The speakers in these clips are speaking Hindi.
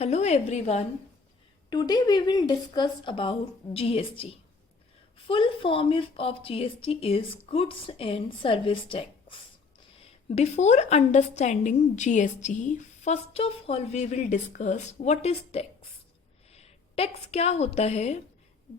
Hello everyone. Today we will discuss about GST. Full form of GST is Goods and Service Tax. Before understanding GST, first of all we will discuss what is tax. Tax क्या होता है?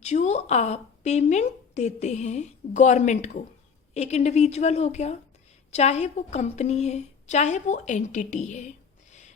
जो आप पेमेंट देते हैं गवर्नमेंट को, एक इंडिविजुअल हो गया, चाहे वो कंपनी है, चाहे वो एंटिटी है,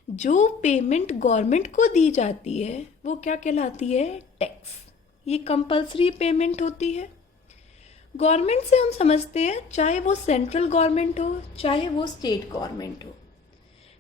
जो पेमेंट गवर्नमेंट को दी जाती है वो क्या कहलाती है? टैक्स। ये कंपलसरी पेमेंट होती है। गवर्नमेंट से हम समझते हैं, चाहे वो सेंट्रल गवर्नमेंट हो, चाहे वो स्टेट गवर्नमेंट हो।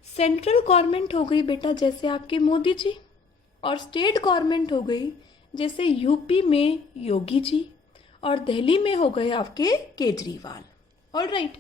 सेंट्रल गवर्नमेंट हो गई बेटा जैसे आपके मोदी जी, और स्टेट गवर्नमेंट हो गई जैसे यूपी में योगी जी, और दिल्ली में हो गए आपके केजरीवाल। ऑलराइट,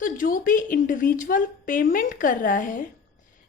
तो जो भी इंडिविजुअल पेमेंट कर रहा है,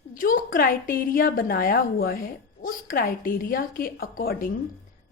जो क्राइटेरिया बनाया हुआ है, उस क्राइटेरिया के अकॉर्डिंग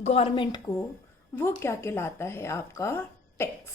गवर्नमेंट को वो क्या कहलाता है? आपका टैक्स।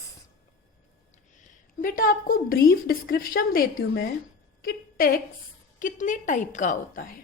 बेटा आपको ब्रीफ डिस्क्रिप्शन देती हूँ मैं कि टैक्स कितने टाइप का होता है।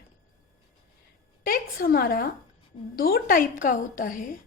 टैक्स हमारा दो टाइप का होता है।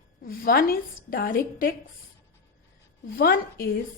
One is direct tax, one is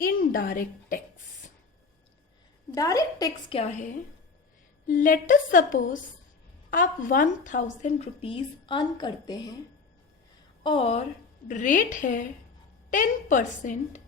indirect tax. Direct tax क्या है? लेट अस सपोज आप 1000 रुपीज़ अर्न करते हैं और रेट है 10%,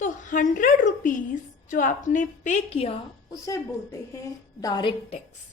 तो 100 रुपीज़ जो आपने पे किया उसे बोलते हैं direct tax.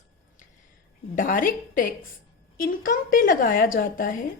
Direct tax income पे लगाया जाता है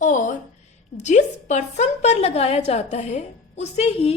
और जिस पर्सन पर लगाया जाता है उसे ही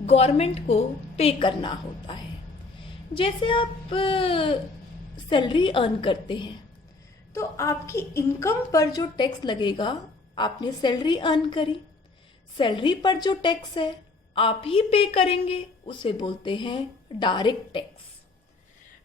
गवर्नमेंट को पे करना होता है। जैसे आप सैलरी अर्न करते हैं तो आपकी इनकम पर जो टैक्स लगेगा, आपने सैलरी अर्न करी, सैलरी पर जो टैक्स है आप ही पे करेंगे, उसे बोलते हैं डायरेक्ट टैक्स।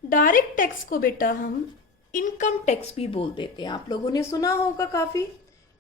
डायरेक्ट टैक्स को बेटा हम इनकम टैक्स भी बोल देते हैं। आप लोगों ने सुना होगा काफ़ी,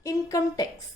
इनकम टैक्स।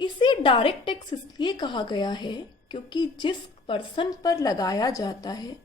इसे डायरेक्ट टैक्स इसलिए कहा गया है क्योंकि जिस पर्सन पर लगाया जाता है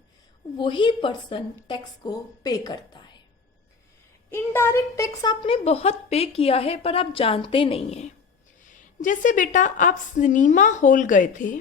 वही पर्सन टैक्स को पे करता है। इनडायरेक्ट टैक्स आपने बहुत पे किया है पर आप जानते नहीं हैं। जैसे बेटा आप सिनेमा हॉल गए थे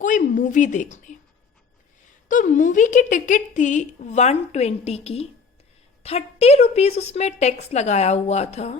कोई मूवी देखने, तो मूवी की टिकट थी 120 की, 30 रुपीज़ उसमें टैक्स लगाया हुआ था,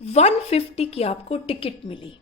150 की आपको टिकट मिली।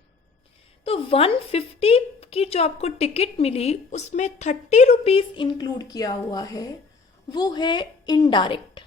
तो 150 की जो आपको टिकट मिली उसमें 30 रुपीज़ इंक्लूड किया हुआ है, वो है इनडायरेक्ट।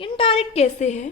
इनडायरेक्ट कैसे है?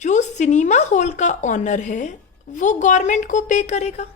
जो सिनेमा हॉल का ऑनर है वो गवर्नमेंट को पे करेगा,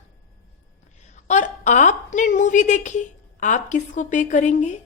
और आपने मूवी देखी, आप किसको पे करेंगे?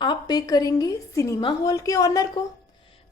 आप पे करेंगे सिनेमा हॉल के ऑनर को।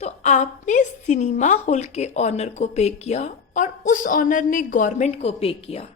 तो आपने सिनेमा हॉल के ऑनर को पे किया और उस ऑनर ने गवर्नमेंट को पे किया,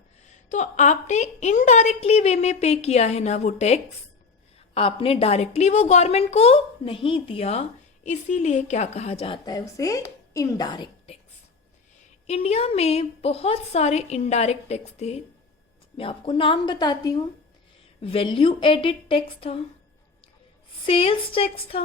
तो आपने इनडायरेक्टली वे में पे किया है ना वो टैक्स। आपने डायरेक्टली वो गवर्नमेंट को नहीं दिया, इसीलिए क्या कहा जाता है उसे? Indirect tax. इंडिया में बहुत सारे इनडायरेक्ट टैक्स थे, मैं आपको नाम बताती हूँ। वैल्यू एडिड टैक्स था, सेल्स टैक्स था,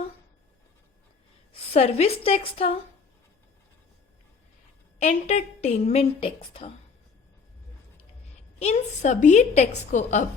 सर्विस टैक्स था, एंटरटेनमेंट टैक्स था। इन सभी टैक्स को अब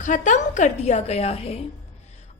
खत्म कर दिया गया है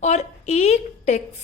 और एक टैक्स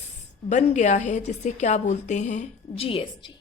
बन गया है जिसे क्या बोलते हैं? जीएसटी।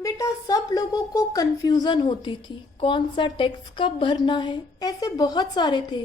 बेटा सब लोगों को कंफ्यूजन होती थी कौन सा टैक्स कब भरना है। ऐसे बहुत सारे थे,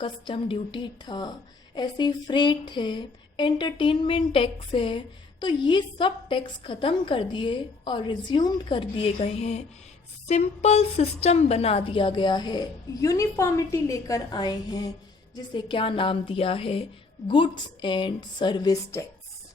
कस्टम ड्यूटी था, ऐसे फ्रेट है, एंटरटेनमेंट टैक्स है। तो ये सब टैक्स ख़त्म कर दिए और रिज्यूम्ड कर दिए गए हैं। सिंपल सिस्टम बना दिया गया है, यूनिफॉर्मिटी लेकर आए हैं, जिसे क्या नाम दिया है? Goods and service tax.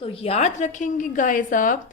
तो याद रखेंगे गाइस आप,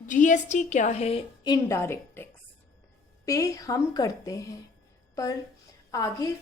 जीएसटी क्या है? Indirect tax. पे हम करते हैं पर आगे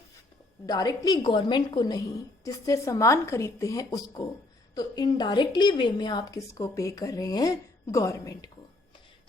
डायरेक्टली गवर्नमेंट को नहीं, जिससे सामान खरीदते हैं उसको। तो इनडायरेक्टली वे में आप किसको पे कर रहे हैं? गवर्नमेंट को।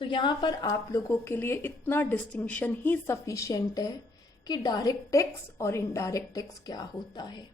तो यहाँ पर आप लोगों के लिए इतना डिस्टिंक्शन ही सफिशिएंट है कि डायरेक्ट टैक्स और इनडायरेक्ट टैक्स क्या होता है।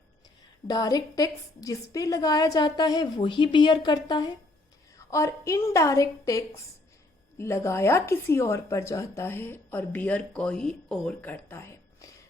डायरेक्ट टैक्स जिस पे लगाया जाता है वही बियर करता है, और इनडायरेक्ट टैक्स लगाया किसी और पर जाता है और बियर कोई और करता है।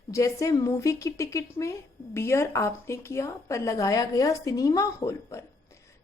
जैसे मूवी की टिकट में बियर आपने किया पर लगाया गया सिनेमा हॉल पर,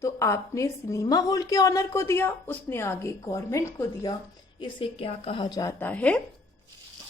तो आपने सिनेमा हॉल के ऑनर को दिया, उसने आगे गवर्नमेंट को दिया। इसे क्या कहा जाता है?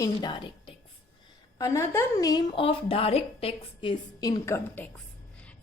Indirect tax. Another name of direct tax is income tax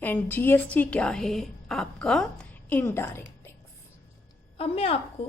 and GST क्या है? आपका इनडायरेक्ट टैक्स। अब मैं आपको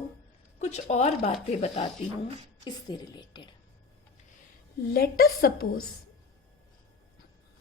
कुछ और बातें बताती हूँ इससे रिलेटेड। लेट अस सपोज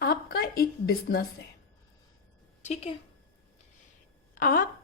आपका एक बिजनेस है, ठीक है? आप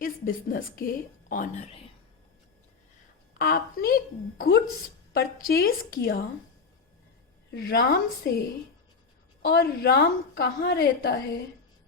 इस बिजनेस के ऑनर हैं। आपने गुड्स परचेज किया राम से, और राम कहाँ रहता है?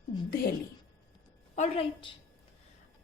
दिल्ली। ऑलराइट,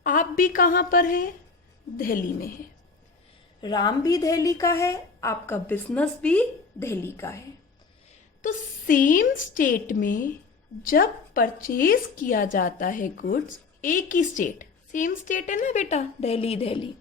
आप भी कहाँ पर हैं? दिल्ली में है। राम भी दिल्ली का है, आपका बिजनेस भी दिल्ली का है। तो सेम स्टेट में जब परचेज किया जाता है गुड्स, एक ही स्टेट, सेम स्टेट है ना बेटा, दिल्ली दिल्ली,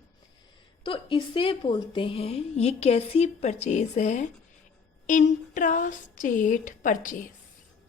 तो इसे बोलते हैं, ये कैसी परचेज है? Intra state purchase.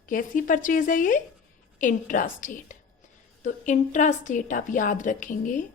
कैसी परचेज है ये? Intra state. तो इंट्रा स्टेट आप याद रखेंगे,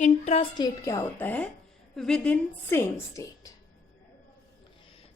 इंट्रा स्टेट क्या होता है? With in same state.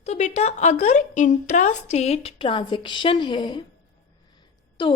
तो बेटा अगर इंट्रा स्टेट ट्रांजैक्शन है तो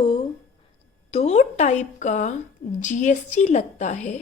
दो टाइप का जीएसटी लगता है।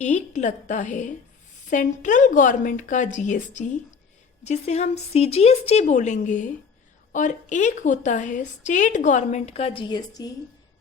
एक लगता है सेंट्रल गवर्नमेंट का जीएसटी, जिसे हम सीजीएसटी बोलेंगे, और एक होता है स्टेट गवर्नमेंट का जीएसटी,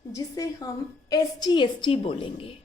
जिसे हम एसजीएसटी बोलेंगे।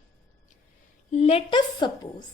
लेट अस सपोज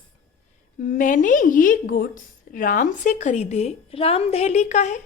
मैंने ये गुड्स राम से खरीदे, राम दिल्ली का है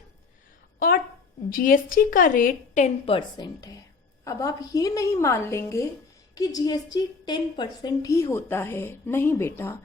और जीएसटी का रेट 10% है। अब आप ये नहीं मान लेंगे कि जीएसटी 10% ही होता है, नहीं बेटा,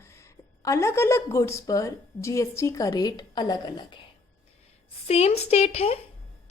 अलग अलग गुड्स पर जीएसटी का रेट अलग अलग है। सेम स्टेट है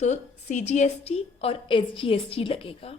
तो सीजीएसटी और एसजीएसटी लगेगा।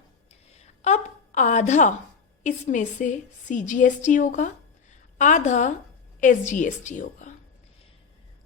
अब आधा इसमें से सीजीएसटी होगा, आधा एसजीएसटी होगा।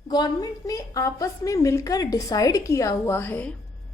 गवर्नमेंट ने आपस में मिलकर डिसाइड किया हुआ है,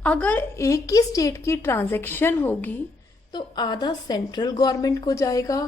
अगर एक ही स्टेट की ट्रांजैक्शन होगी तो आधा सेंट्रल गवर्नमेंट को जाएगा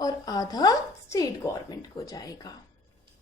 और आधा स्टेट गवर्नमेंट को जाएगा।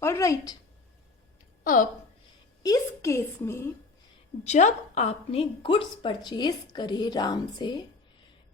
ऑलराइट, अब इस केस में जब आपने गुड्स परचेज करे राम से,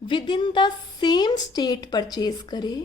with in the same state purchase करे,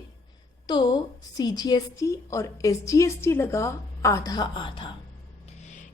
तो सीजीएसटी और एसजीएसटी लगा आधा आधा।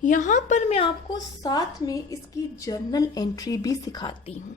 यहाँ पर मैं आपको साथ में इसकी जर्नल एंट्री भी सिखाती हूँ।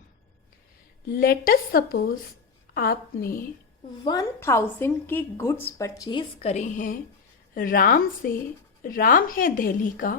लेट अस सपोज आपने 1000 के गुड्स परचेज करे हैं राम से, राम है दिल्ली का,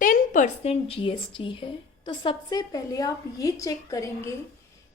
10% जीएसटी है। तो सबसे पहले आप ये चेक करेंगे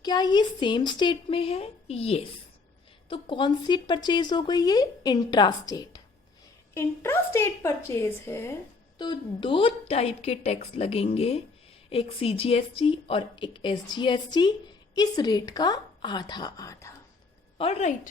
क्या ये सेम स्टेट में है? यस। तो कौन सी परचेज हो गई? ये intra state. Intra state purchase है तो दो टाइप के टैक्स लगेंगे, एक सीजीएसटी और एक एसजीएसटी, इस रेट का आधा आधा। ऑलराइट,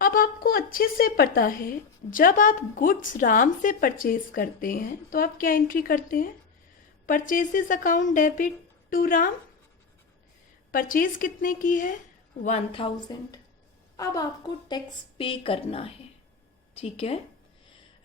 अब आपको अच्छे से पता है जब आप गुड्स राम से परचेज करते हैं तो आप क्या एंट्री करते हैं? Purchases account debit to Ram. Purchase कितने की है? 1000। अब आपको टैक्स पे करना है, ठीक है?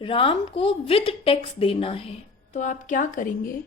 राम को विद टैक्स देना है, तो आप क्या करेंगे?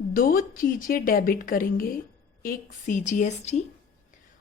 दो चीज़ें डेबिट करेंगे, एक सीजीएसटी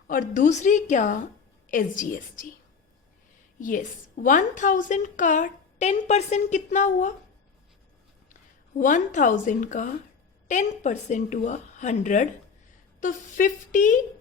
और दूसरी क्या? एसजीएसटी। यस, 1000 का 10% कितना हुआ? 1000 का 10% हुआ 100, तो 50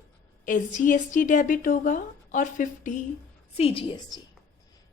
एसजीएसटी डेबिट होगा और 50 सीजीएसटी।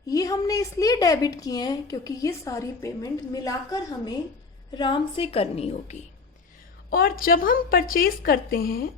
ये हमने इसलिए डेबिट किए हैं क्योंकि ये सारी पेमेंट मिलाकर हमें राम से करनी होगी। और जब हम परचेज करते हैं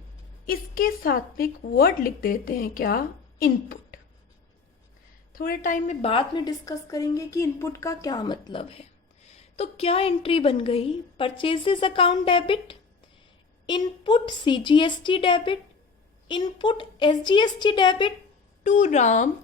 इसके साथ में एक वर्ड लिख देते हैं, क्या? इनपुट। थोड़े टाइम में बाद में डिस्कस करेंगे कि इनपुट का क्या मतलब है। तो क्या एंट्री बन गई? Purchases account debit, input CGST debit, input SGST debit to Ram,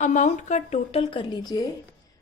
amount का टोटल कर लीजिए।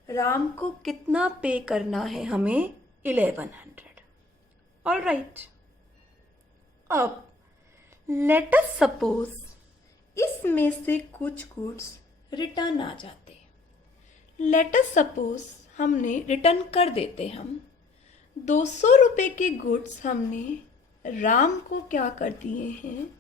राम को कितना पे करना है हमें? 1100। All right. अब लेट अस सपोज इसमें से कुछ गुड्स रिटर्न आ जाते। लेट अस सपोज हमने रिटर्न कर देते। हम 200 रुपये के गुड्स हमने राम को क्या कर दिए हैं?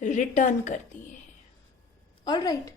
रिटर्न कर दिए हैं। All right.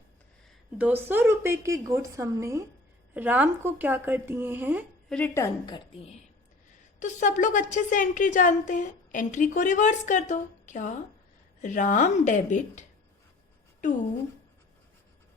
200 रुपये के गुड्स हमने राम को क्या कर दिए हैं? रिटर्न कर दिए हैं। तो सब लोग अच्छे से एंट्री जानते हैं। एंट्री को रिवर्स कर दो। क्या? Ram debit to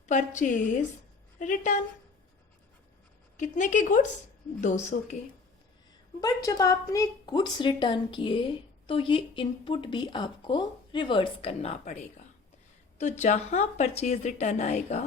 purchase return. कितने के गुड्स? 200 के। बट जब आपने गुड्स रिटर्न किए तो ये इनपुट भी आपको रिवर्स करना पड़ेगा। तो जहाँ परचेज रिटर्न आएगा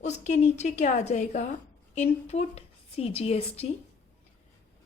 उसके नीचे क्या आ जाएगा? Input CGST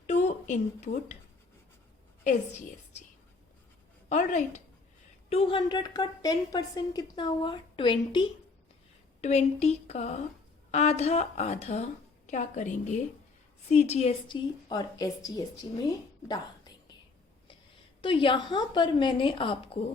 to input SGST। All right. 200 का 10% कितना हुआ? 20। 20 का आधा आधा क्या करेंगे? CGST और SGST में डाल देंगे। तो यहाँ पर मैंने आपको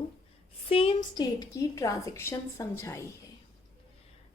सेम स्टेट की ट्रांजैक्शन समझाई है।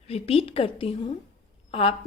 रिपीट करती हूँ। आप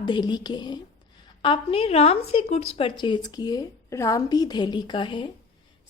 दिल्ली के हैं, आपने राम से गुड्स परचेज किए, राम भी दिल्ली का है,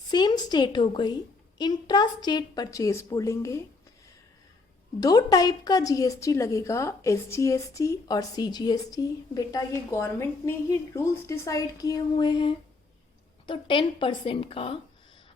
सेम स्टेट हो गई, इंट्रा स्टेट परचेज बोलेंगे। 2 टाइप का GST लगेगा, SGST और CGST। बेटा ये गवर्नमेंट ने ही रूल्स डिसाइड किए हुए हैं। तो 10% का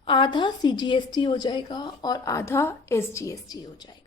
आधा CGST हो जाएगा और आधा SGST हो जाएगा।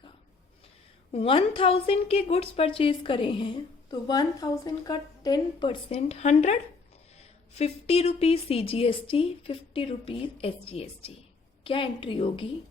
1000 के गुड्स परचेज करे हैं तो 1000 का 10% 100, 50 रुपीज़ CGST, 50 रुपीज़ SGST। क्या एंट्री होगी?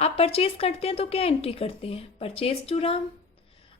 आप परचेज करते हैं तो क्या एंट्री करते हैं? Purchase to Ram.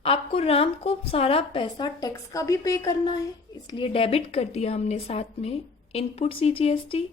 आपको राम को सारा पैसा टैक्स का भी पे करना है, इसलिए डेबिट कर दिया हमने साथ में। इनपुट CGST,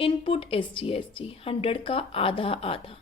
इनपुट SGST, 100 का आधा आधा।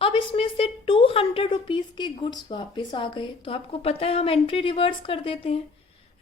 अब इसमें से 200 रुपीज़ के गुड्स वापस आ गए तो आपको पता है हम एंट्री रिवर्स कर देते हैं।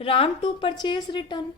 Ram to purchase return.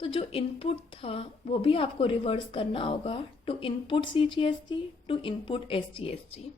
तो जो इनपुट था वो भी आपको रिवर्स करना होगा to input CGST to input SGST।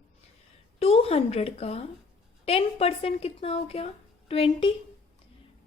200 का 10% कितना हो गया? 20।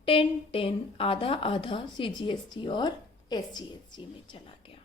10 10 आधा आधा CGST और SGST में चला गया।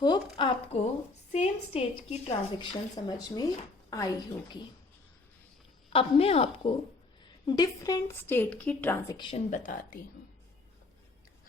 होप आपको सेम स्टेज की ट्रांजैक्शन समझ में आई होगी। अब मैं आपको डिफरेंट स्टेट की ट्रांजैक्शन बताती हूँ।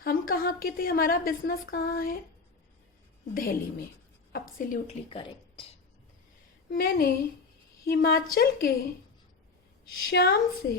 हम कहाँ के थे? हमारा बिजनेस कहाँ है? दिल्ली में। Absolutely correct. मैंने हिमाचल के शाम से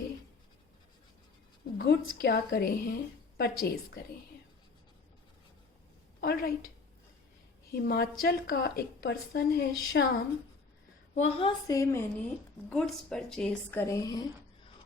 गुड्स क्या करे हैं? परचेज करे हैं। All right. हिमाचल का एक पर्सन है श्याम, वहाँ से मैंने गुड्स परचेज करे हैं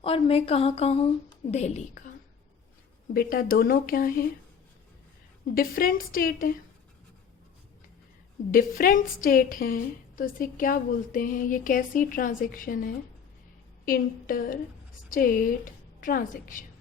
और मैं कहाँ का हूँ? दिल्ली का। बेटा दोनों क्या हैं? डिफरेंट स्टेट हैं। डिफरेंट स्टेट हैं तो इसे क्या बोलते हैं? ये कैसी ट्रांजैक्शन है? Inter state transaction.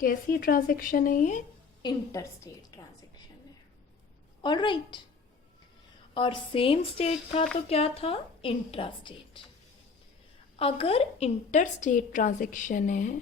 कैसी ट्रांजैक्शन है ये? इंटर स्टेट ट्रांजैक्शन है। All right. और सेम स्टेट था तो क्या था? Intra state. अगर इंटर स्टेट ट्रांजैक्शन है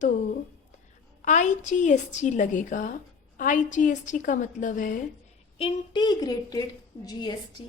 तो IGST लगेगा। IGST का मतलब है इंटीग्रेटेड GST।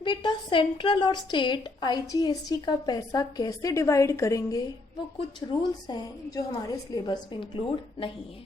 बेटा सेंट्रल और स्टेट IGST का पैसा कैसे डिवाइड करेंगे? वो कुछ रूल्स हैं जो हमारे सिलेबस में इंक्लूड नहीं है।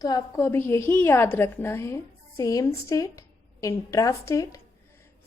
तो आपको अभी यही याद रखना है, same state, intra state,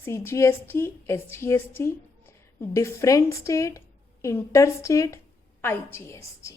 CGST, SGST, different state, inter state, IGST।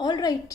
All right.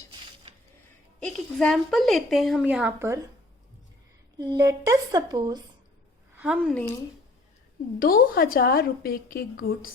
एक एग्जाम्पल लेते हैं हम यहाँ पर। लेट अस सपोज हमने 2000 रुपये के गुड्स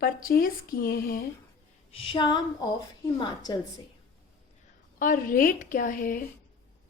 परचेज किए हैं शाम ऑफ हिमाचल से और रेट क्या है?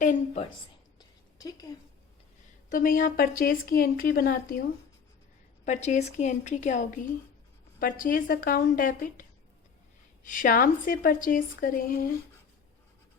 10%। ठीक है। तो मैं यहाँ परचेज की एंट्री बनाती हूँ। परचेज की एंट्री क्या होगी? परचेज अकाउंट डेबिट, शाम से परचेज करे हैं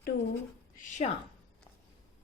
to Shyam.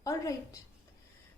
All right,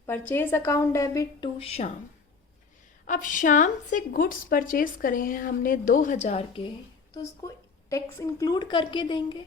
purchase account debit to Shyam. अब शाम से गुड्स परचेज करे हैं हमने 2000 के, तो उसको टैक्स इंक्लूड करके देंगे।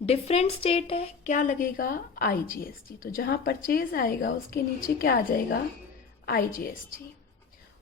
डिफरेंट स्टेट है, क्या लगेगा? IGST। तो जहाँ परचेज आएगा उसके नीचे क्या आ जाएगा? IGST।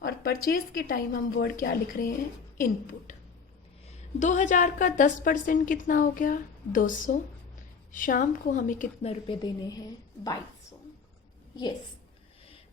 और परचेज के टाइम हम वर्ड क्या लिख रहे हैं? इनपुट। 2000 का 10% कितना हो गया? 200। शाम को हमें कितना रुपए देने हैं? 2200। यस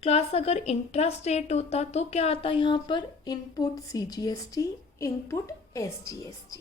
क्लास, अगर इंट्रा स्टेट होता तो क्या आता यहाँ पर? Input CGST, input SGST।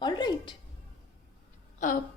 Alright, अब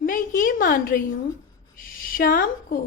मैं ये मान रही हूँ शाम को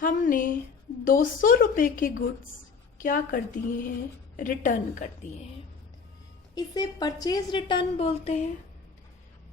हमने 200 रुपये के गुड्स क्या कर दिए हैं? रिटर्न कर दिए हैं। इसे परचेज रिटर्न बोलते हैं।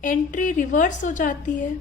एंट्री रिवर्स हो जाती है।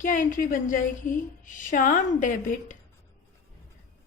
क्या एंट्री बन जाएगी? शाम डेबिट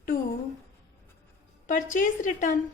टू परचेज रिटर्न।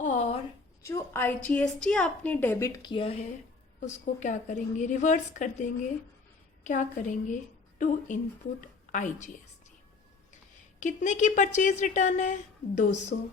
और जो IGST आपने डेबिट किया है उसको क्या करेंगे? रिवर्स कर देंगे। क्या करेंगे? To input IGST। कितने की परचेज रिटर्न है? 200।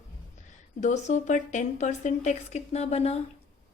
200 पर 10% टैक्स कितना बना?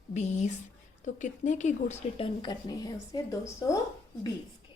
20। तो कितने की गुड्स रिटर्न करने हैं उसे? 220 के।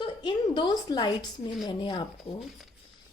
तो इन 2 स्लाइड्स में मैंने आपको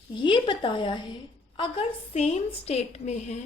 ये बताया है, अगर सेम स्टेट में है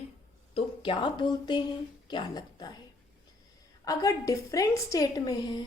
तो क्या बोलते हैं, क्या लगता है? अगर डिफरेंट स्टेट में है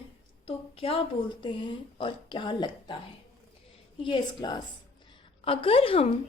तो क्या बोलते हैं और क्या लगता है? यस क्लास, अगर हम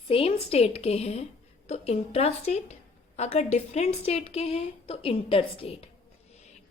सेम स्टेट के हैं तो इंट्रा स्टेट, अगर डिफरेंट स्टेट के हैं तो इंटर स्टेट।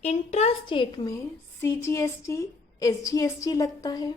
इंट्रा स्टेट में CGST SGST लगता है,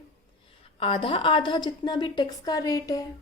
आधा आधा जितना भी टैक्स का रेट है।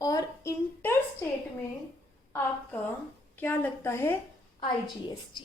और इंटर स्टेट में आपका क्या लगता है? IGST।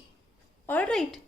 ऑलराइट,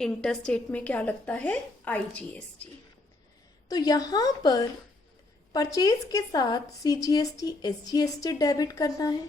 इंटर स्टेट में क्या लगता है? IGST। तो यहाँ पर परचेज के साथ CGST SGST डेबिट करना है,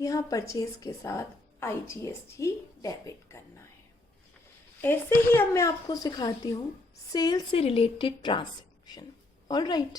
यहाँ परचेज के साथ IGST डेबिट करना है। ऐसे ही अब मैं आपको सिखाती हूँ सेल से रिलेटेड ट्रांजैक्शन। ऑलराइट,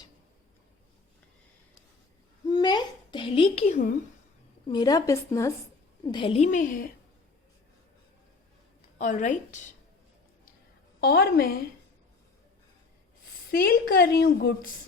मैं दिल्ली की हूँ, मेरा बिजनेस दिल्ली में है। ऑलराइट, और मैं सेल कर रही हूँ गुड्स,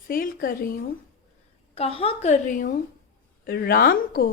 सेल कर रही हूँ, कहाँ कर रही हूँ? राम को।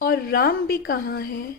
और राम भी कहाँ है?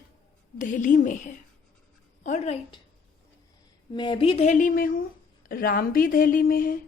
दिल्ली में है। ऑलराइट, मैं भी दिल्ली में हूँ, राम भी दिल्ली में है।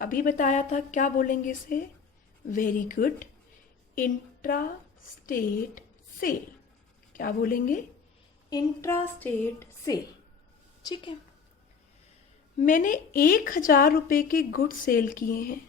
अभी बताया था, क्या बोलेंगे इसे? Very good, intra state sale. क्या बोलेंगे? Intra state sale. ठीक है, मैंने 1000 रुपये के गुड सेल किए हैं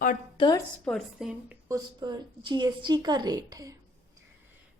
और 10% उस पर GST का रेट है।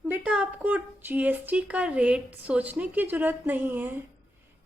बेटा, आपको GST का रेट सोचने की ज़रूरत नहीं है,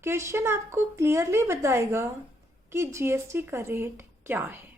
क्वेश्चन आपको क्लियरली बताएगा कि GST का रेट क्या है।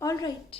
ऑलराइट,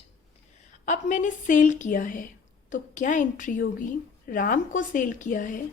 अब मैंने सेल किया है तो क्या एंट्री होगी? राम को सेल किया है।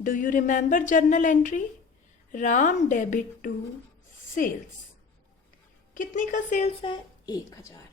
Do you remember journal entry? Ram debit to sales. कितने का सेल्स है? 1000।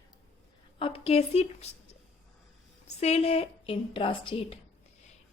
अब कैसी सेल है? Intra state.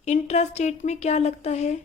इंट्रा स्टेट में क्या लगता है?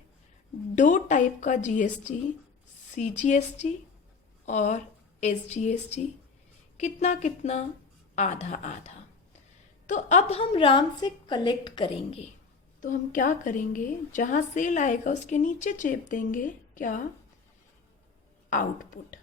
2 टाइप का GST, CGST और SGST। कितना कितना? आधा आधा। तो अब हम राम से कलेक्ट करेंगे, तो हम क्या करेंगे? जहाँ सेल आएगा उसके नीचे चेप देंगे क्या? आउटपुट।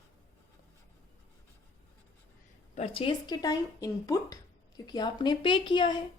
परचेज के टाइम इनपुट, क्योंकि आपने पे किया है।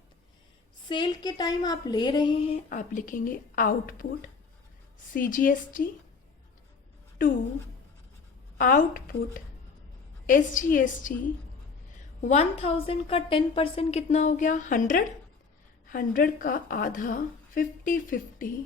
सेल के टाइम आप ले रहे हैं, आप लिखेंगे output CGST to output SGST। 1000 का 10% कितना हो गया? 100। 100 का आधा 50-50।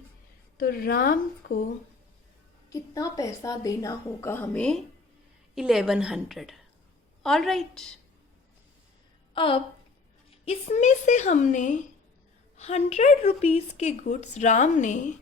तो राम को कितना पैसा देना होगा हमें? 1100। ऑलराइट, अब इसमें से हमने ₹100 के गुड्स राम ने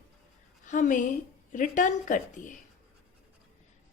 हमें रिटर्न कर दिए।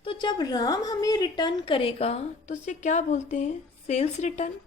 तो जब राम हमें रिटर्न करेगा तो उसे क्या बोलते हैं? Sales return.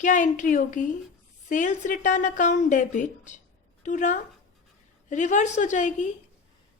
क्या एंट्री होगी? Sales return account debit to Ram, reverse हो जाएगी।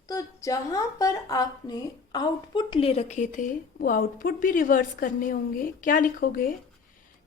तो जहाँ पर आपने आउटपुट ले रखे थे वो आउटपुट भी रिवर्स करने होंगे। क्या लिखोगे?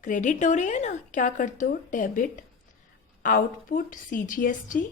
क्रेडिट हो रही है ना, क्या करते हो? Debit output CGST,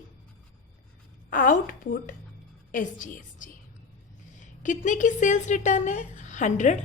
output SGST। कितने की सेल्स रिटर्न है? 100।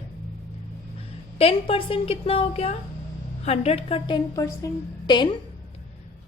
10% कितना हो गया? 100 का 10%, 10।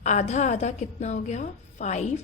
आधा आधा कितना हो गया? 5,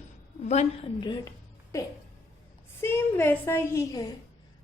110। सेम वैसा ही है,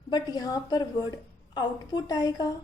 बट यहाँ पर वर्ड आउटपुट आएगा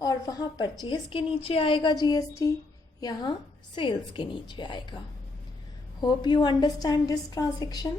और वहाँ परचेज के नीचे आएगा GST, यहाँ सेल्स के नीचे आएगा। Hope you understand this transaction.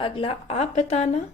अगला आप बताना।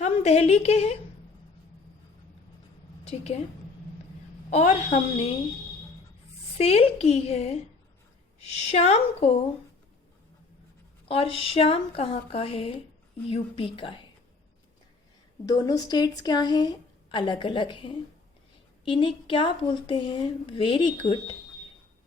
हम दिल्ली के हैं, ठीक है, और हमने सेल की है शाम को, और शाम कहाँ का है? यूपी का है। दोनों स्टेट्स क्या हैं? अलग अलग हैं। इन्हें क्या बोलते हैं? Very good,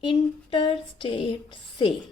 inter state sale.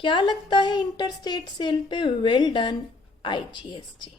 क्या लगता है इंटर स्टेट सेल पे? Well done, IGST।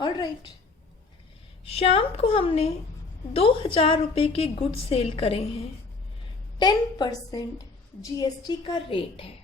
All right. Shyam को हमने 2000 रुपये के गुड्स सेल करे हैं। 10% GST का रेट है।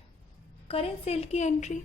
करें सेल की एंट्री।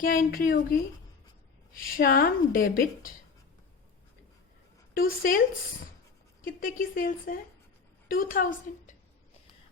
क्या एंट्री होगी? शाम डेबिट टू सेल्स। कितने की सेल्स है? 2000।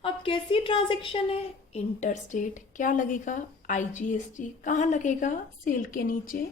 अब कैसी ट्रांजैक्शन है? Inter state. क्या लगेगा? IGST। कहाँ लगेगा? सेल के नीचे।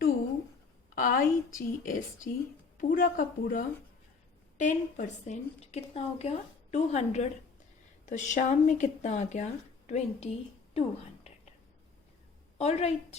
टू IGST पूरा का पूरा 10% कितना हो गया? 200। तो शाम में कितना आ गया? 2200। All right.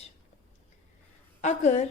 अगर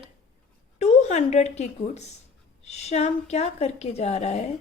200 के गुड्स शाम क्या करके जा रहा है?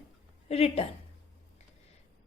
रिटर्न।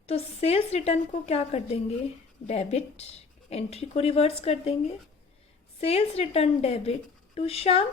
तो सेल्स रिटर्न को क्या कर देंगे? डेबिट। एंट्री को रिवर्स कर देंगे। सेल्स रिटर्न डेबिट टू शाम।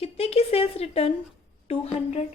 कितने की सेल्स रिटर्न? 200।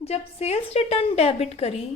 जब सेल्स रिटर्न डेबिट करी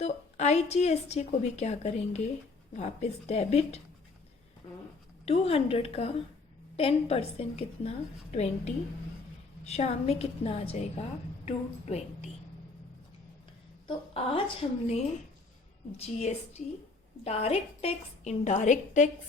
तो IGST को भी क्या करेंगे? वापस डेबिट। 200 का 10% कितना? 20। शाम में कितना आ जाएगा? 220। तो आज हमने GST, direct tax, indirect tax,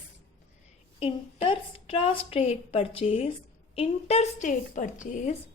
intra state purchase, inter state purchase,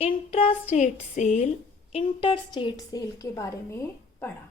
intra state sale, inter state sale के बारे में पढ़ा।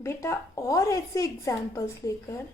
बेटा और ऐसे एग्जाम्पल्स लेकर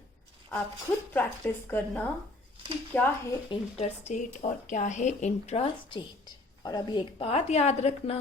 आप खुद प्रैक्टिस करना कि क्या है इंटर स्टेट और क्या है इंट्रा स्टेट। और अभी एक बात याद रखना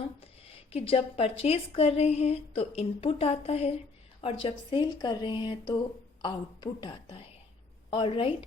कि जब परचेज कर रहे हैं तो इनपुट आता है और जब सेल कर रहे हैं तो आउटपुट आता है। ऑलराइट।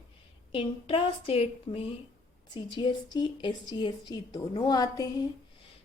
इंट्रा स्टेट में CGST, SGST दोनों आते हैं।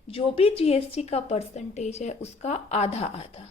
जो भी GST का परसेंटेज है उसका आधा आधा।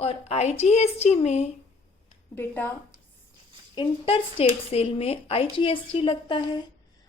और IGST में बेटा इंटर स्टेट सेल में IGST लगता है।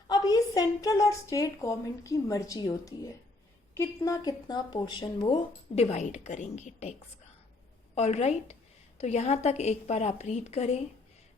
अब ये सेंट्रल और स्टेट गवर्नमेंट की मर्जी होती है कितना कितना पोर्शन वो डिवाइड करेंगे टैक्स का। ऑलराइट। तो यहाँ तक एक बार आप रीड करें।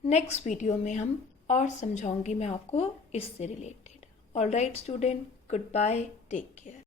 नेक्स्ट वीडियो में हम और समझाऊंगी मैं आपको इससे related. All right student, good bye, take care.